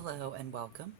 Hello and welcome.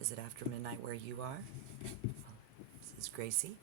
Is it after midnight where you are? This is Gracie,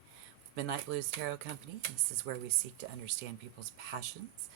Midnight Blues Tarot Company. This is where we seek to understand people's passions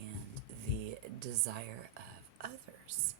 and the desire of others.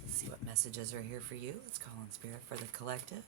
Let's see what messages are here for you. Let's call on Spirit for the collective,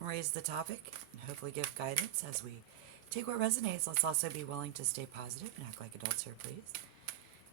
raise the topic, and hopefully give guidance as we take what resonates. Let's also be willing to stay positive and act like adults here, please.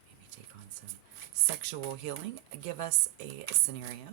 Maybe take on some sexual healing. Give us a scenario,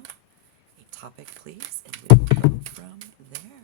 a topic, please, and we will go from there.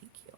Thank you.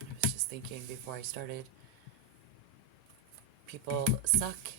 I was just thinking before I started, people suck.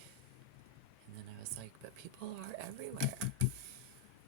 And then I was like, but people are everywhere.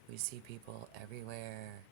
We see people everywhere.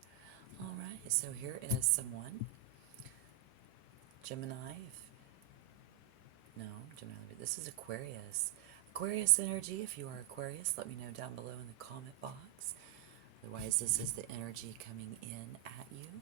All right, so here is someone. Gemini. This is Aquarius. Aquarius energy, if you are Aquarius, let me know down below in the comment box. Otherwise, this is the energy coming in at you.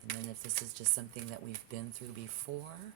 And then if this is just something that we've been through before,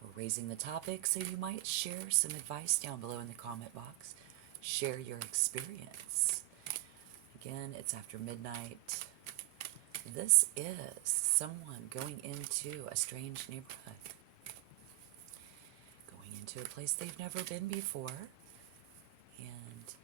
we're raising the topic, so you might share some advice down below in the comment box. Share your experience. Again, it's after midnight. This is someone going into a strange neighborhood. Going into a place they've never been before. And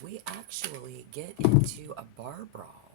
we actually get into a bar brawl.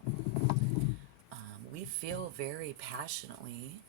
We feel very passionately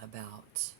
about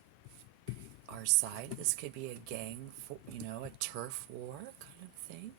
our side. This could be a gang, a turf war kind of thing.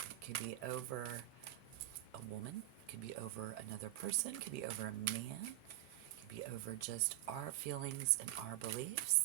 It could be over a woman. It could be over another person. It could be over a man. It could be over just our feelings and our beliefs.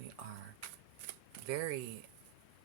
We are very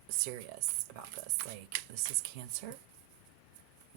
serious about this. Like, this is Cancer.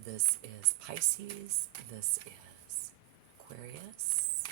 This is Pisces. This is Aquarius.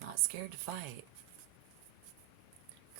Not scared to fight.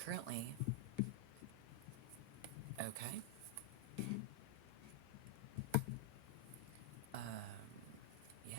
Currently, okay. Yeah.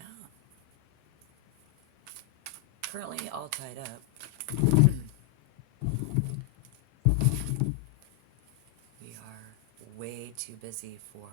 Currently all tied up. We are way too busy for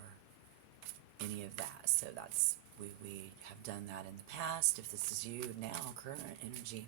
any of that. So that's, we have done that in the past. If this is you now, current energy,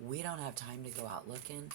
we don't have time to go out looking.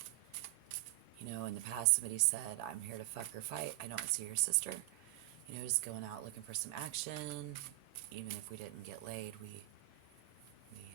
In the past somebody said, I'm here to fuck or fight. I don't see your sister. Just going out looking for some action. Even if we didn't get laid, we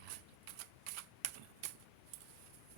had,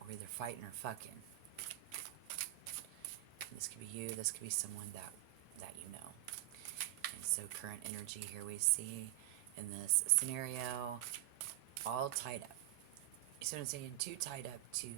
we're either fighting or fucking. This could be you, this could be someone that you know. And so current energy here we see in this scenario, all tied up. You see what I'm saying? Too tied up to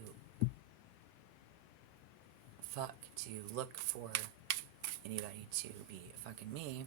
fuck, to look for anybody to be fucking me.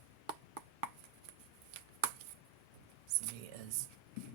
Somebody is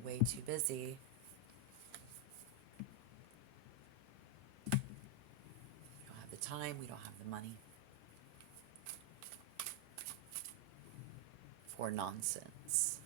way too busy. We don't have the time, we don't have the money for nonsense.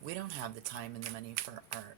We don't have the time and the money for our,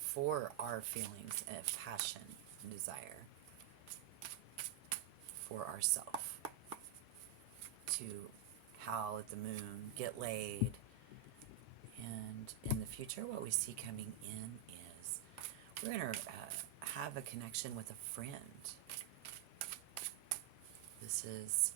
for our feelings of passion and desire for ourselves. To howl at the moon, get laid. And in the future, what we see coming in is we're going to have a connection with a friend. This is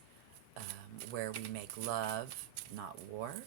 where we make love, not war.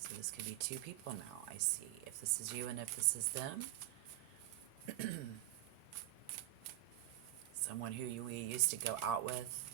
So this could be two people now, I see. If this is you and if this is them. Someone who we used to go out with,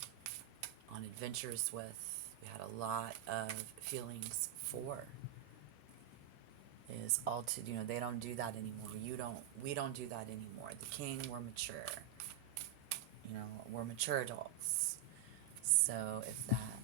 on adventures with. We had a lot of feelings for. Is all to, they don't do that anymore. We don't do that anymore. The king, we're mature. We're mature adults. So if that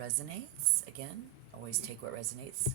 resonates, again, always take what resonates.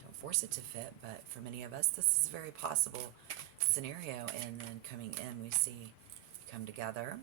Don't force it to fit, but for many of us, this is a very possible scenario. And then coming in, we see come together.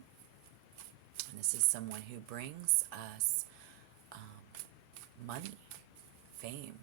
And this is someone who brings us money, fame,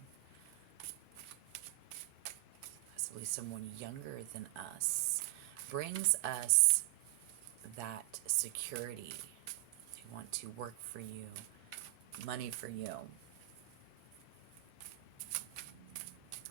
possibly someone younger than us, brings us that security. They want to work for you, money for you,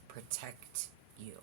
protect you.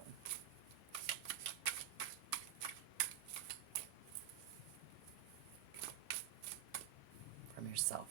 From yourself.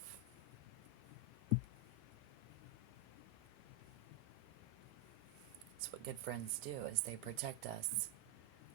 That's what good friends do, is they protect us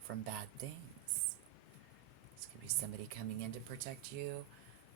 from bad things. This could be somebody coming in to protect you,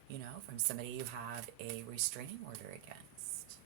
you know, from somebody you have a restraining order against,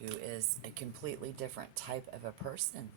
who is a completely different type of a person.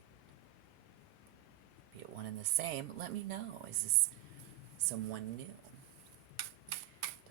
Be it one and the same, let me know. Is this someone new?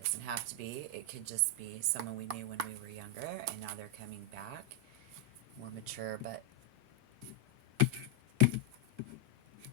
Doesn't have to be. It could just be someone we knew when we were younger and now they're coming back, more mature, but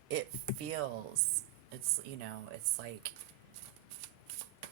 it feels, it's, you know, it's like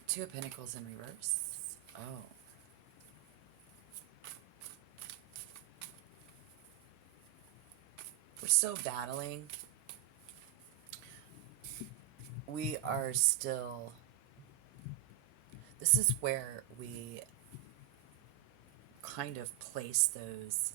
Two of Pentacles in reverse. Oh. We're still battling. We are still, this is where we kind of place those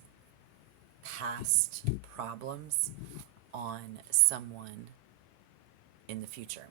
past problems on someone in the future.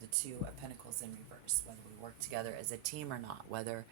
The Two of Pentacles in reverse, whether we work together as a team or not, whether,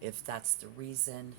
if that's the reason,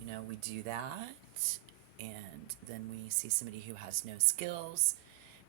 you know, we do that, and then we see somebody who has no skills,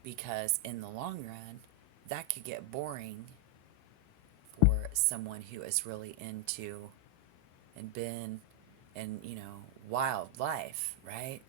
because in the long run, that could get boring for someone who is really into and been in, you know, wildlife, right?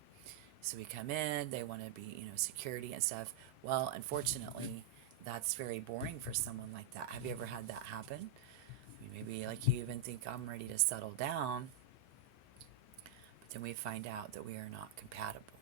So we come in, they want to be, you know, security and stuff. Well, unfortunately, that's very boring for someone like that. Have you ever had that happen? I mean, maybe like you even think, I'm ready to settle down, but then we find out that we are not compatible.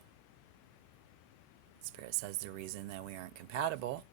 Spirit says the reason that we aren't compatible,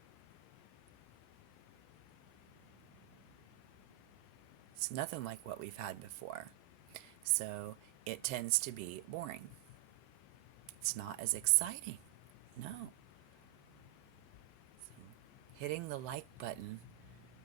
it's nothing like what we've had before. So it tends to be boring. It's not as exciting. No. So hitting the like button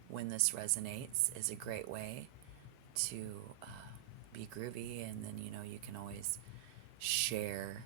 when this resonates is a great way to be groovy, and then, you know, you can always share.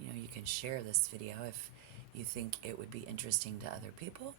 You know, you can share this video if you think it would be interesting to other people.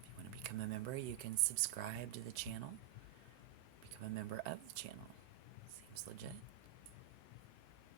If you want to become a member, you can subscribe to the channel. Become a member of the channel. Seems legit.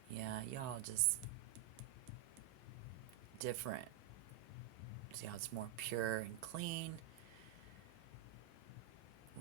Yeah, y'all just different. See how it's more pure and clean.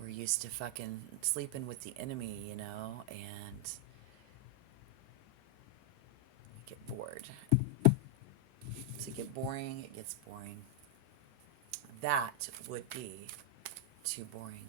We're used to fucking sleeping with the enemy, you know, and we get bored. To get boring, it gets boring. That would be too boring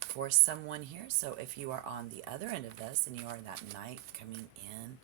for someone here. So if you are on the other end of this and you are that knight coming in,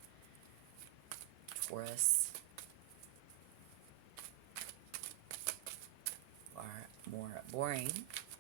Taurus, are more boring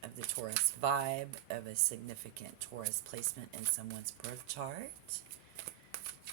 of the Taurus vibe, of a significant Taurus placement in someone's birth chart.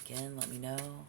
Again, let me know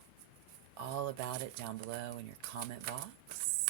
all about it down below in your comment box.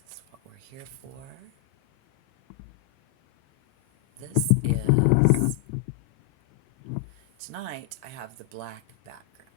This is what we're here for. This is, tonight I have the black background.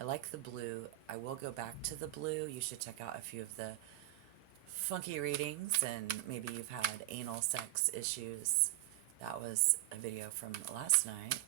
I like the blue. I will go back to the blue. You should check out a few of the funky readings, and maybe you've had anal sex issues. That was a video from last night.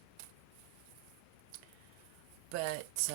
But,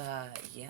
yeah.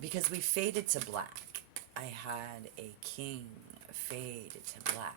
Because we faded to black. I had a king fade to black.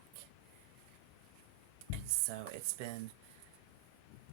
And so it's been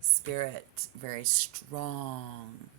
spirit very strong,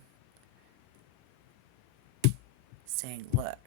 saying, look,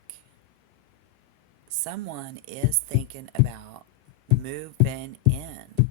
someone is thinking about moving in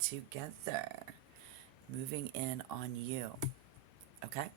together, moving in on you, okay?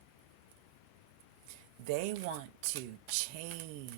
They want to change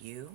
you.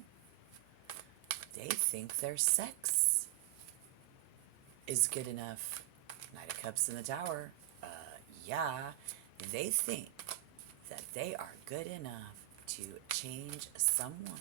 They think their sex is good enough. Knight of Cups in the Tower. Yeah, they think that they are good enough to change someone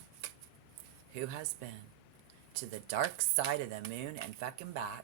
who has been to the dark side of the moon and fucking back.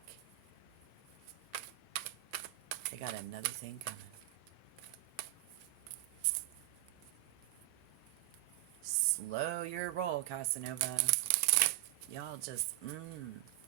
They got another thing coming. Slow your roll, Casanova. Y'all just,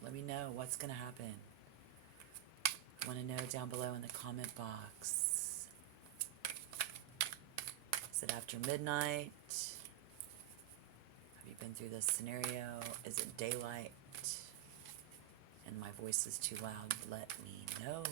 let me know what's going to happen. Want to know down below in the comment box. Is it after midnight? Have you been through this scenario? Is it daylight? And my voice is too loud. Let me know.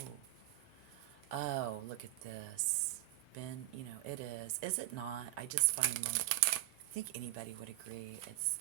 Oh, look at this. Ben, you know, it is. Is it not? I just find, like, I think anybody would agree. It's,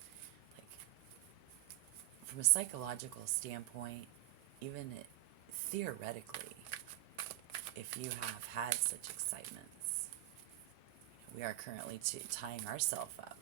like, from a psychological standpoint, even theoretically, if you have had such excitements, we are currently tying ourselves up,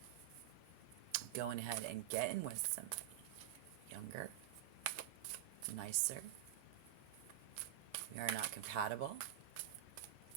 going ahead and getting with somebody younger, nicer. We are not compatible.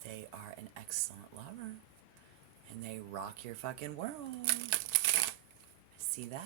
They are an excellent lover, and they rock your fucking world. I see that.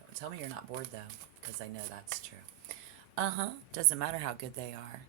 Don't tell me you're not bored, though, because I know that's true. Doesn't matter how good they are.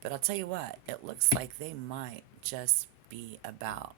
But I'll tell you what, it looks like they might just be about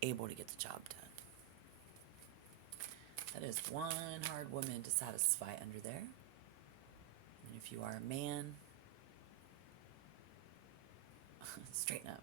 able to get the job done. That is one hard woman to satisfy under there. And if you are a man, straighten up.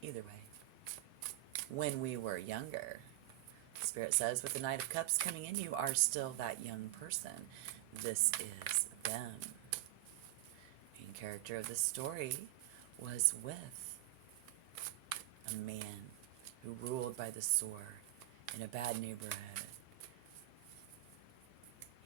Either way. When we were younger, Spirit says, with the Knight of Cups coming in, you are still that young person. This is them. Main character of the story was with a man who ruled by the sword in a bad neighborhood.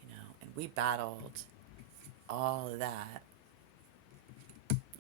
You know, and we battled all of that.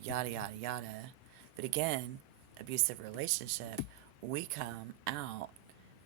Yada, yada, yada. But again, abusive relationship, we come out,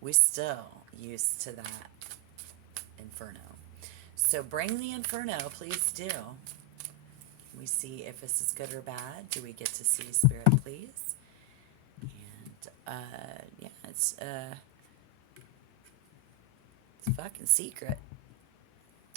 we still used to that inferno. So bring the inferno, please do. We see if this is good or bad. Do we get to see Spirit, please? And, yeah, it's a fucking secret.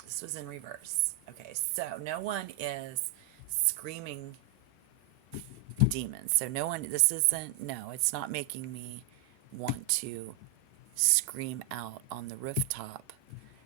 This was in reverse. Okay, so no one is screaming demons. So no one, this isn't, no, it's not making me want to scream out on the rooftop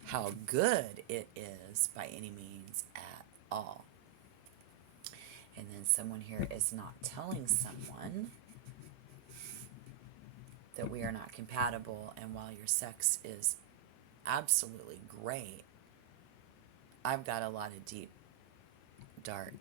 how good it is by any means at all. And then someone here is not telling someone that we are not compatible, and while your sex is absolutely great, I've got a lot of deep, dark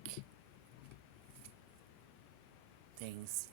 things,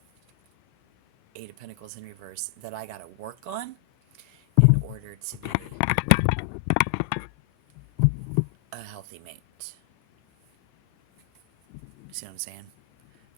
Eight of Pentacles in reverse, that I got to work on in order to be a healthy mate. See what I'm saying?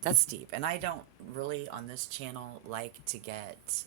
That's deep. And I don't really, on this channel, like to get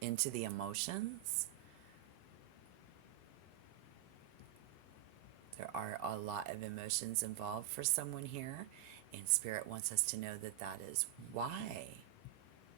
into the emotions. There are a lot of emotions involved for someone here, and Spirit wants us to know that that is why,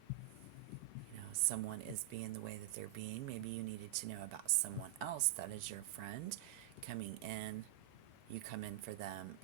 you know, someone is being the way that they're being. Maybe you needed to know about someone else that is your friend coming in. You come in for them.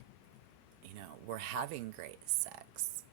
You know, we're having great sex.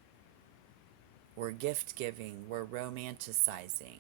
We're gift giving. We're romanticizing.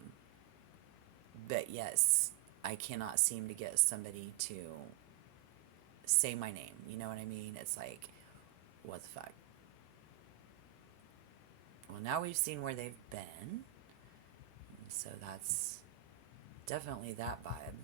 But yes, I cannot seem to get somebody to say my name. You know what I mean? It's like, what the fuck? Well, now we've seen where they've been. So that's definitely that vibe.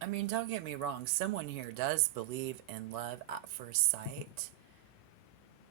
I mean, don't get me wrong. Someone here does believe in love at first sight.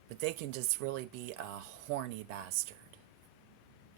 But they can just really be a horny bastard.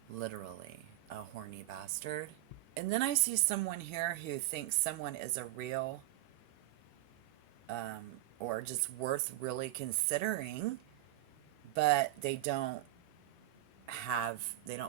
Literally, a horny bastard. And then I see someone here who thinks someone is a real, or just worth really considering. but they don't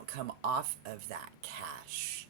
come off of that cash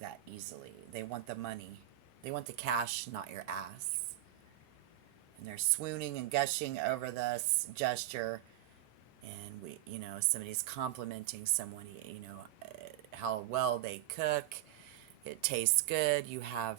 that easily. They want the money. They want the cash, not your ass. And they're swooning and gushing over this gesture. And somebody's complimenting someone, how well they cook. It tastes good. You have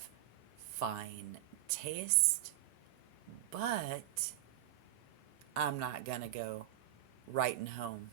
fine taste. But I'm not going to go writing home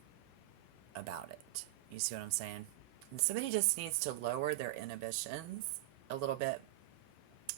about it. You see what I'm saying? And somebody just needs to lower their inhibitions a little bit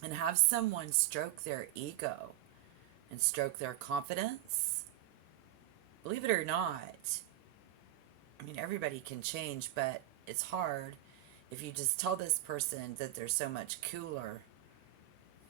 and have someone stroke their ego and stroke their confidence. Believe it or not, I mean, everybody can change, but it's hard if you just tell this person that they're so much cooler,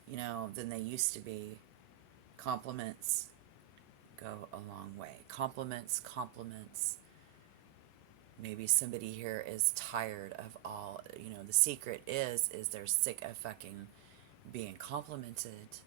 than they used to be. Compliments go a long way. Compliments. Maybe somebody here is tired of all, the secret is they're sick of fucking being complimented,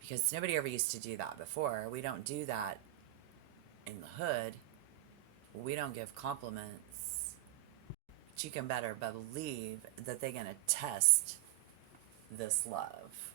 because nobody ever used to do that before. We don't do that in the hood. We don't give compliments. But you can better believe that they're going to test this love,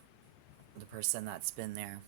the person that's been there.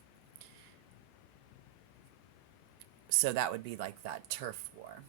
So that would be like that turf war.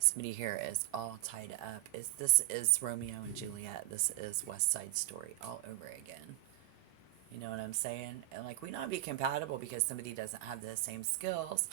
Somebody here is all tied up. This is Romeo and Juliet. This is West Side Story all over again. You know what I'm saying? And we not be compatible because somebody doesn't have the same skills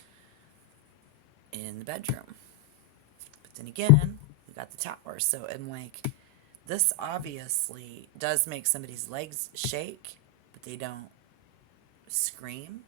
in the bedroom. But then again, we got the tower. So this obviously does make somebody's legs shake, but they don't scream.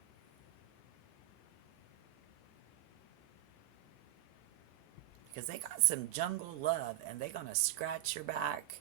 Because they got some jungle love and they gonna scratch your back.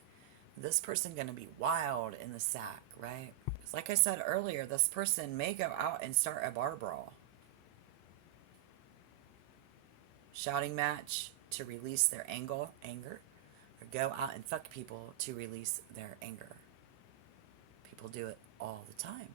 This person gonna be wild in the sack, right? Because like I said earlier, this person may go out and start a bar brawl. Shouting match to release their anger. Or go out and fuck people to release their anger. People do it all the time.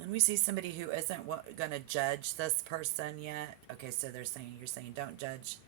Then we see somebody who isn't gonna judge this person yet. Okay, so you're saying don't judge.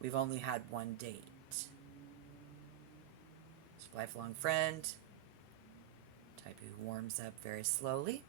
We've only had one date. It's a lifelong friend. Type who warms up very slowly.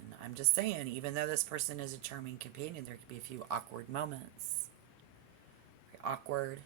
And I'm just saying, even though this person is a charming companion, there could be a few awkward moments. Very awkward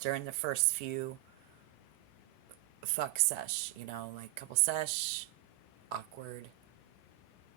during the first few fuck sesh. Couple sesh, awkward,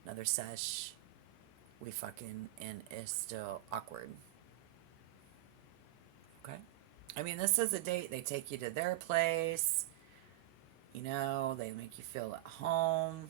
another sesh, we fucking, and it's still awkward. Okay. I mean, this is a date. They take you to their place. They make you feel at home.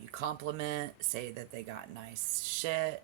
You compliment, say that they got nice shit.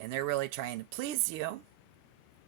And they're really trying to please you.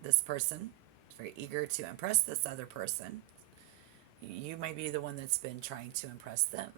This person is very eager to impress this other person. You might be the one that's been trying to impress them.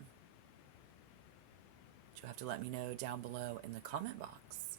You'll have to let me know down below in the comment box.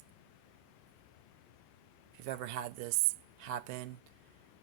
If you've ever had this happen,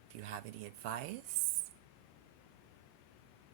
if you have any advice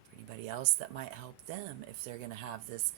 for anybody else that might help them if they're going to have this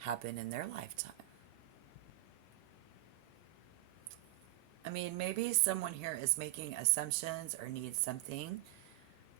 happen in their lifetime. I mean, maybe someone here is making assumptions or needs something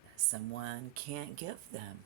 that someone can't give them,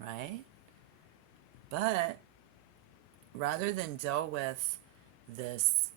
right? But rather than deal with this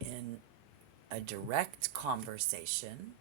in a direct conversation,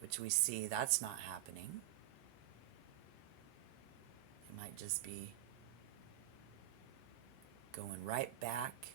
which we see that's not happening, it might just be going right back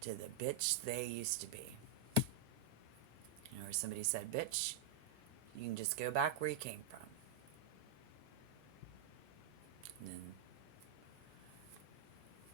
to the bitch they used to be. Or somebody said, bitch, you can just go back where you came from. And then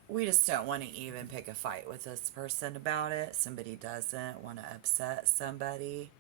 we just don't want to even pick a fight with this person about it. Somebody doesn't want to upset somebody.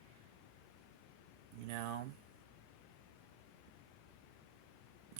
You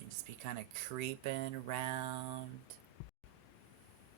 just be kind of creeping around.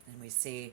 And we see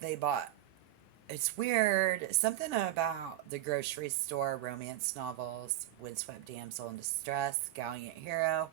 they bought, it's weird, something about the grocery store, romance novels, Windswept Damsel in Distress, Gallant Hero,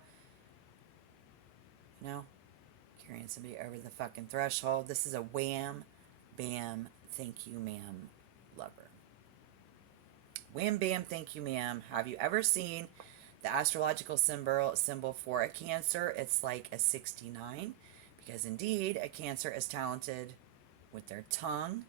you know, carrying somebody over the fucking threshold. This is a wham, bam, thank you, ma'am, lover. Wham, bam, thank you, ma'am. Have you ever seen the astrological symbol for a Cancer? It's like a 69, because indeed a Cancer is talented with their tongue.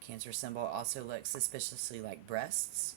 The Cancer symbol also looks suspiciously like breasts,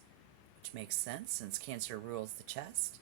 which makes sense since Cancer rules the chest.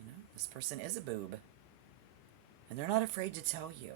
You know, this person is a boob, and they're not afraid to tell you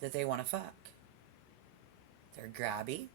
that they want to fuck. They're grabby.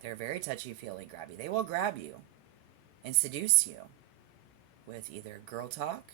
They're very touchy-feely grabby. They will grab you and seduce you with either girl talk.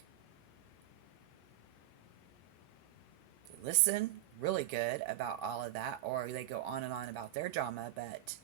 They listen really good about all of that, or they go on and on about their drama, but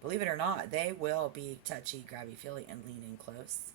believe it or not, they will be touchy, grabby, feely, and lean in close.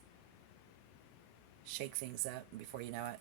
Shake things up, and before you know it,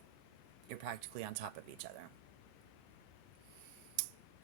you're practically on top of each other.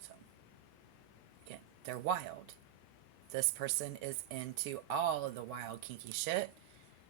So, again, they're wild. This person is into all of the wild, kinky shit,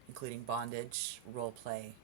including bondage, role play,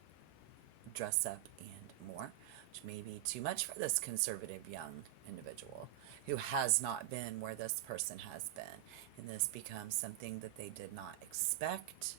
dress up, and more, which may be too much for this conservative young individual who has not been where this person has been. And this becomes something that they did not expect.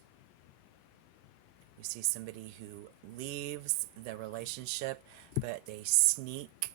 We see somebody who leaves the relationship, but they sneak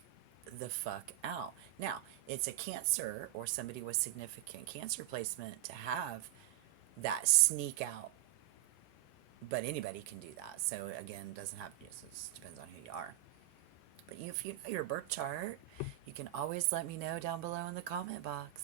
the fuck out. Now, it's a Cancer or somebody with significant Cancer placement to have that sneak out, but anybody can do that. So again, doesn't have, it just depends on who you are. But if you know your birth chart, you can always let me know down below in the comment box.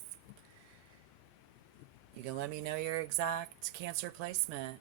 You can let me know your exact Cancer placement.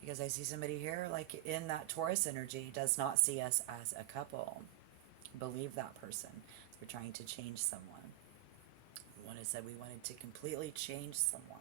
Because I see somebody here, like in that Taurus energy, does not see us as a couple. Believe that person. We're trying to change someone. One has said we wanted to completely change someone.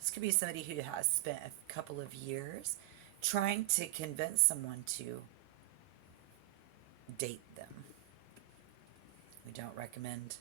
This could be somebody who has spent a couple of years trying to convince someone to date them. We don't recommend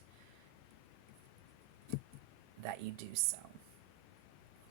that you do so.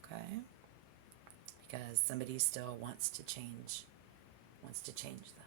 Okay? Because somebody still wants to change them.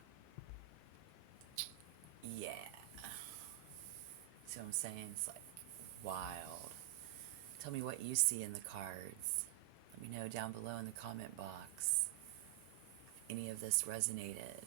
Yeah. See what I'm saying? It's like wild. Tell me what you see in the cards. Let me know down below in the comment box if any of this resonated.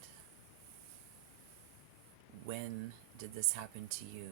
When did this happen to you?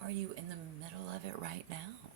Are you in the middle of it right now?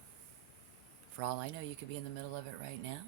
For all I know, you could be in the middle of it right now.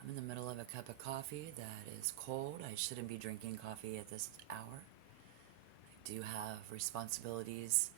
I'm in the middle of a cup of coffee that is cold. I shouldn't be drinking coffee at this hour. I do have responsibilities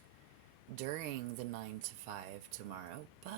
during the 9 to 5 tomorrow, but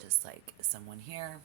just like someone here,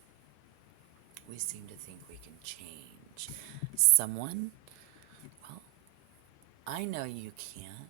we seem to think we can change someone. Well, I know you can't.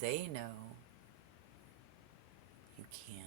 They know you can't.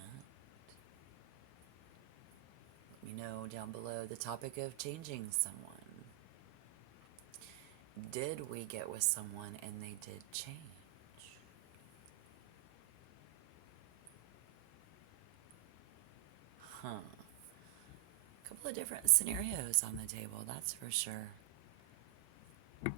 Let me know down below the topic of changing someone. Did we get with someone and they did change? Huh. A couple of different scenarios on the table, that's for sure. What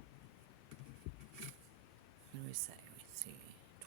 do we say? We see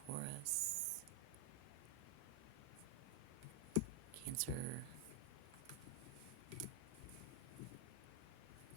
Taurus, Cancer,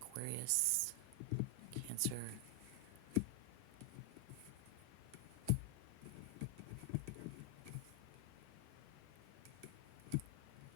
Aquarius, Cancer,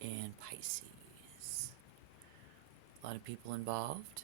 and Pisces. A lot of people involved.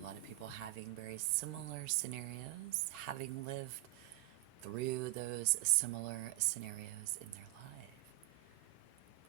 A lot of people having very similar scenarios, having lived through those similar scenarios in their life.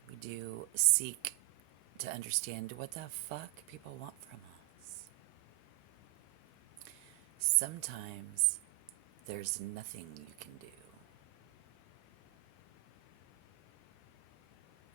We do seek to understand what the fuck people want from us. sometimes there's nothing you can do.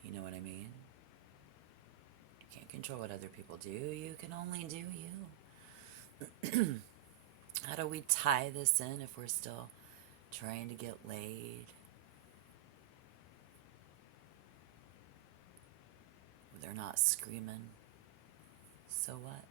You know what I mean? You can't control what other people do. You can only do you. How do we tie this in if we're still trying to get laid? They're not screaming. So what?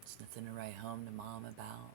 There's nothing to write home to mom about.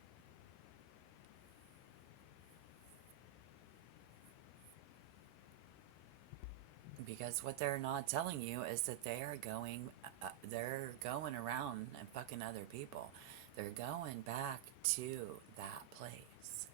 Because what they're not telling you is that they're going around and fucking other people. They're going back to that place.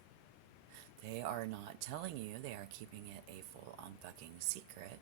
They are not telling you, they are keeping it a full-on fucking secret,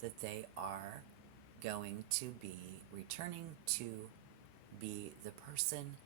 that they are going to be returning to be the person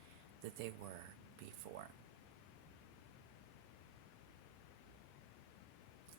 that they were before.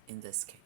In this case.